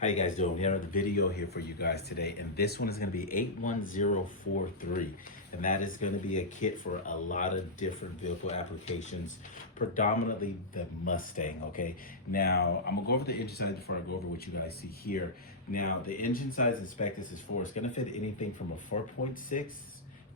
How you guys doing? We have a video here for you guys today, and this one is going to be 81043, and that is going to be a kit for a lot of different vehicle applications, predominantly the Mustang. Okay, now I'm gonna go over the engine size before I go over what you guys see here. Now the engine size and spec this is for, it's going to fit anything from a 4.6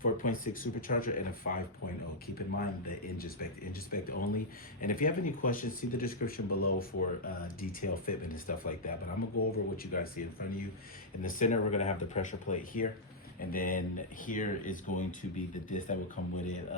Supercharger and a 5.0. Keep in mind the engine spec only. And if you have any questions, see the description below for detailed fitment and stuff like that. But I'm gonna go over what you guys see in front of you. In the center, we're gonna have the pressure plate here. And then here is going to be the disc that will come with it.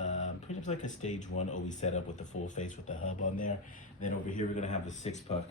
Pretty much like a stage 1 OE setup with the full face with the hub on there. Then over here, we're gonna have the 6-puck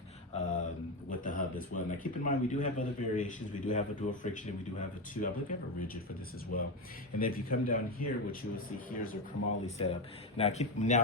with the hub as well. Now keep in mind, we do have other variations. We do have a dual friction and we do have a 2, I believe we have a rigid for this as well. And then if you come down here, what you will see here is a chromoly setup. Now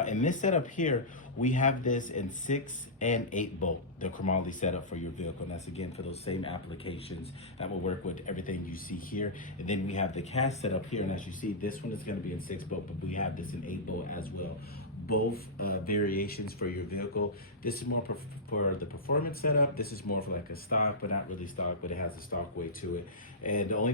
in this setup here, we have this in 6 and 8 bolt, the chromoly setup for your vehicle. And that's again for those same applications that will work with everything you see here. And then we have the cast setup here. And as you see, this one is gonna be in 6 bolt, but we have this in 8 bolt as well. Both variations for your vehicle. This is more for the performance setup. This is more for like a stock, but not really stock, but it has a stock weight to it. And the only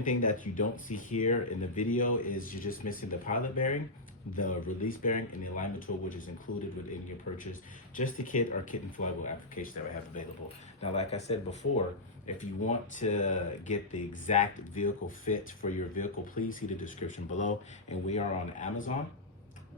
thing that you don't see here in the video is you're just missing the pilot bearing, the release bearing, and the alignment tool, which is included within your purchase. Just the kit or kit and flywheel application that we have available. Now, like I said before, if you want to get the exact vehicle fit for your vehicle, please see the description below. And we are on Amazon,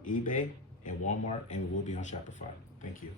eBay, and Walmart, and we will be on Shopify. Thank you.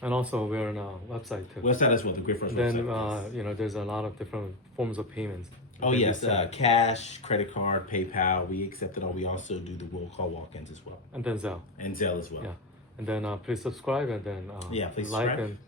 And also we're on our website too. Website as well, the Gripforce then, website. you know, there's a lot of different forms of payments. Oh yes, cash, credit card, PayPal, we accept it all. We also do the roll call walk-ins as well. And then Zelle. And Zelle as well. Yeah. And then please subscribe and then please like subscribe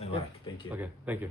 and like. Thank you. Okay, thank you.